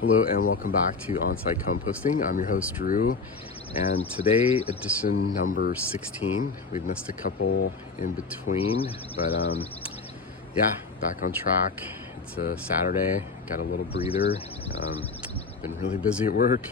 Hello and welcome back to Onsite Composting. I'm your host Drew, and today edition number 16. We've missed a couple in between, but yeah, back on track. It's a Saturday, got a little breather. Been really busy at work,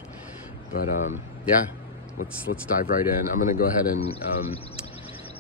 but yeah, let's dive right in. I'm gonna go ahead and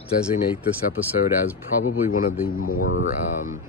designate this episode as probably one of the more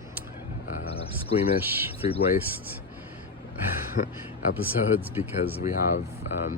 squeamish food waste episodes, because we have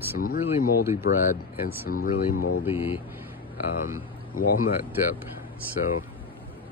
some really moldy bread and some really moldy walnut dip. So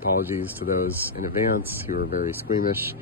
apologies to those in advance who are very squeamish,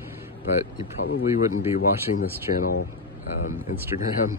but you probably wouldn't be watching this channel, Instagram,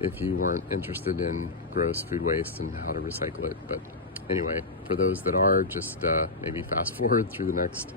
if you weren't interested in gross food waste and how to recycle it. But anyway, for those that are, just maybe fast forward through the next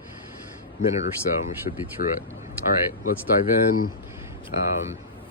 minute or so, and we should be through it. All right, let's dive in.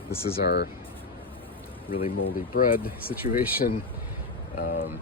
This is our really moldy bread situation, and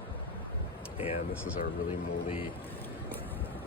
this is our really moldy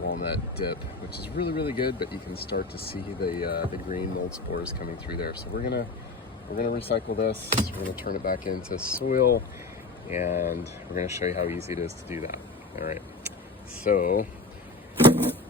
walnut dip, which is really good, but you can start to see the green mold spores coming through there. So we're gonna recycle this. We're gonna turn it back into soil, and we're gonna show you how easy it is to do that. All right, so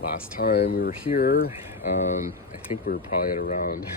last time we were here, I think we were probably at around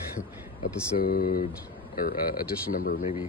episode or edition number maybe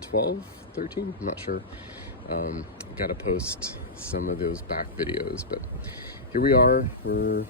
12, 13, I'm not sure. Got to post some of those back videos, but here we are. We're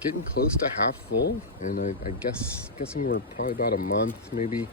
getting close to half full, and I guessing we're probably about a month maybe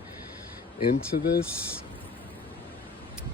into this.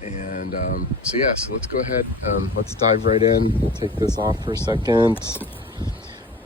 And so yeah, so let's go ahead, let's dive right in. We'll take this off for a second.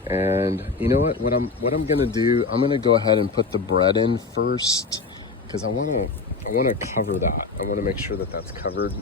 And you know what I'm gonna do, I'm gonna go ahead and put the bread in first, because I want to cover that. I want to make sure that that's covered.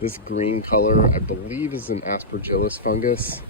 This green color, I believe, is an aspergillus fungus,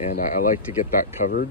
and I like to get that covered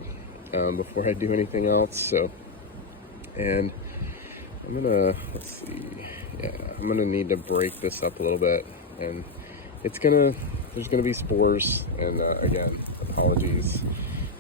before I do anything else. So, and I'm gonna, let's see, yeah, I'm gonna need to break this up a little bit, and there's gonna be spores, and again, apologies.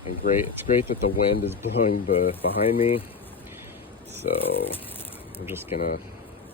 And it's great that the wind is blowing behind me. So we're just gonna,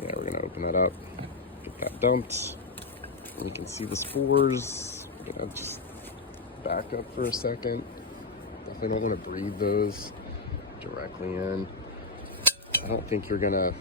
yeah, we're gonna open that up, get that dumped. And you can see the spores. We're gonna just back up for a second. Definitely don't want to breathe those directly in. I don't think you're gonna,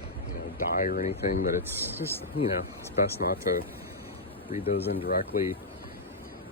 die or anything, but it's just, it's best not to breathe those in directly.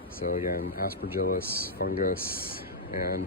So again, aspergillus fungus. And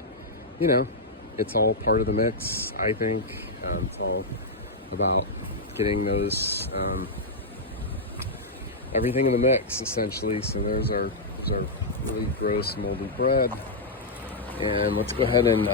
it's all part of the mix, I think. It's all about getting those everything in the mix, essentially. So there's our really gross moldy bread, and let's go ahead and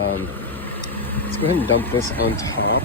dump this on top.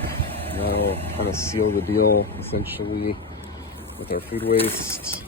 That'll kind of seal the deal, essentially, with our food waste.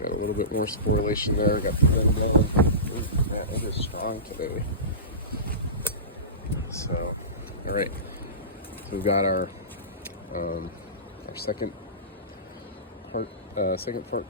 Got a little bit more sporulation there. Got the wind blowing. Man, it is strong today. So, all right, so we've got our second part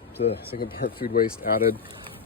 food waste added,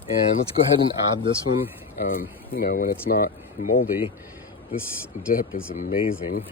and let's go ahead and add this one. When it's not moldy, this dip is amazing.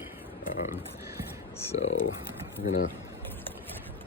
So we're gonna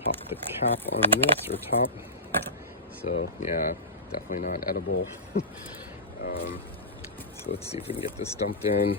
pop the cap on this, or top. So yeah, definitely not edible. So let's see if we can get this dumped in.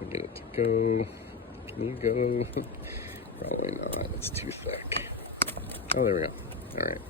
We get it to go. Can you go? Probably not. It's too thick. Oh, there we go. All right.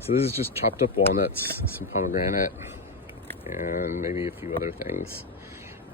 So this is just chopped up walnuts, some pomegranate, and maybe a few other things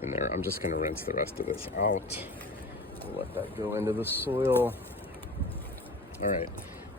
in there. I'm just going to rinse the rest of this out. We'll let that go into the soil. All right.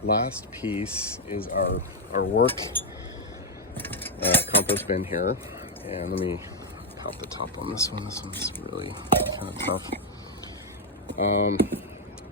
Last piece is our work compost bin here, and let me pop the top on this one. This one's really kind of tough.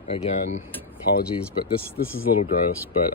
Again, apologies, but this is a little gross, but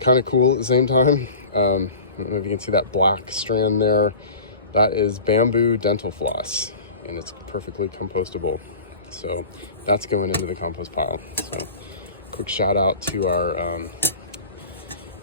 kind of cool at the same time. I don't know if you can see that black strand there. That is bamboo dental floss, and it's perfectly compostable. So that's going into the compost pile. So quick shout out to our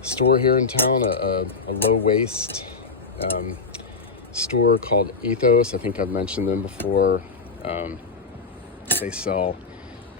store here in town, a low waste store called Ethos. I think I've mentioned them before. They sell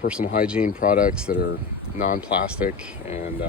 personal hygiene products that are non-plastic, and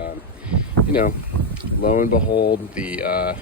you know, lo and behold, the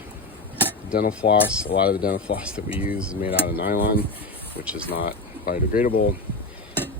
dental floss, a lot of the dental floss that we use is made out of nylon, which is not biodegradable,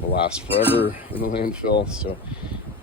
will last forever in the landfill. So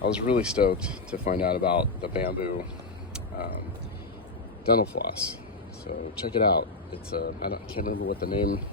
I was really stoked to find out about the bamboo dental floss. So check it out. It's I can't remember what the name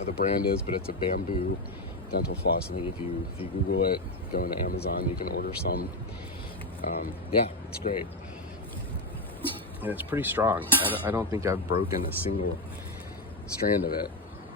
of the brand is, but it's a bamboo dental floss. I think if you Google it, go into Amazon, you can order some. Yeah, it's great. And it's pretty strong. I don't think I've broken a single strand of it.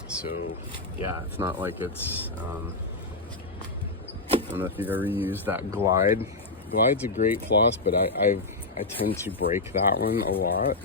So yeah, it's not like it's, I don't know if you've ever used that Glide. Glide's a great floss, but I tend to break that one a lot.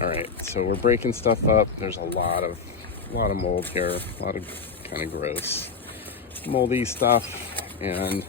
All right, so we're breaking stuff up. There's a lot of mold here, a lot of kind of gross moldy stuff, and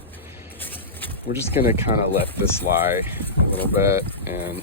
we're just gonna kind of let this lie a little bit and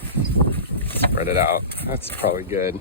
spread it out. That's probably good.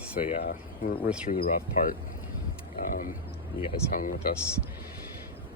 So yeah, we're through the rough part. You guys hung with us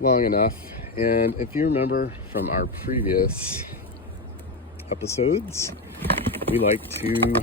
long enough, and if you remember from our previous episodes, we like to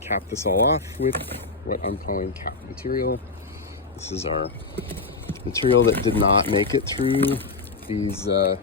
cap this all off with what I'm calling cap material. This is our material that did not make it through these little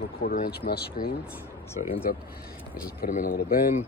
1/4-inch mesh screens. So it ends up, I just put them in a little bin.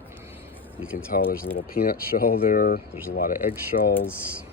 You can tell there's a little peanut shell there. There's a lot of egg shells.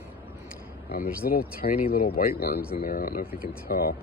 There's tiny little white worms in there. I don't know if you can tell,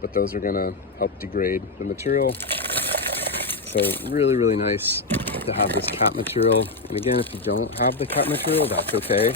but those are gonna help degrade the material. So really, really nice to have this cap material. And again, if you don't have the cap material, that's okay.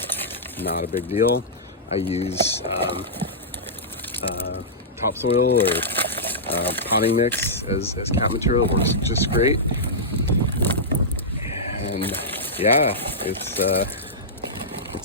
Not a big deal. I use topsoil or potting mix as cap material. It works just great. And yeah, it's a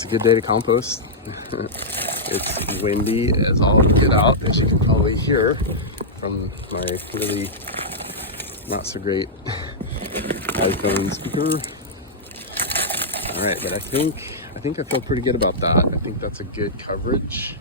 good day to compost. It's windy as all get out, as you can probably hear from my really not so great iPhone speaker. All right, but I think I feel pretty good about that. I think that's a good coverage,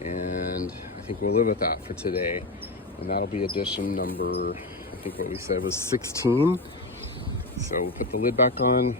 and I think we'll live with that for today. And that'll be edition number, I think what we said was 16. So we'll put the lid back on,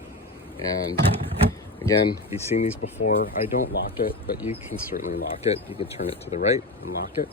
and again, if you've seen these before, I don't lock it, but you can certainly lock it. You can turn it to the right and lock it.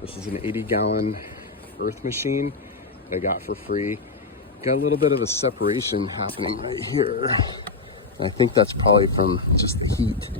This is an 80-gallon earth machine that I got for free. Got a little bit of a separation happening right here. And I think that's probably from just the heat,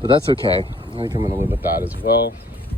but that's okay. I think I'm gonna live with that as well.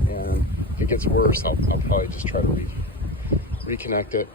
And if it gets worse, I'll probably just try to reconnect it.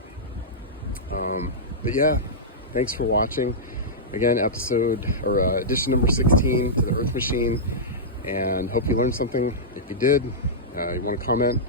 But yeah, thanks for watching. Again, edition number 16 to the earth machine, and hope you learned something. If you did, you want to comment,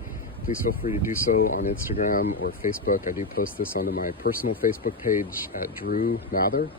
please feel free to do so on Instagram or Facebook. I do post this onto my personal Facebook page at Drew Mather.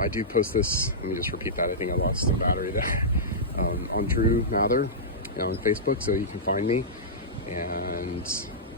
I do post this, let me just repeat that, I think I lost some battery there, on Drew Mather on Facebook, so you can find me. And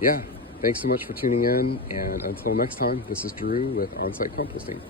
yeah, thanks so much for tuning in, and until next time, this is Drew with Onsite Composting.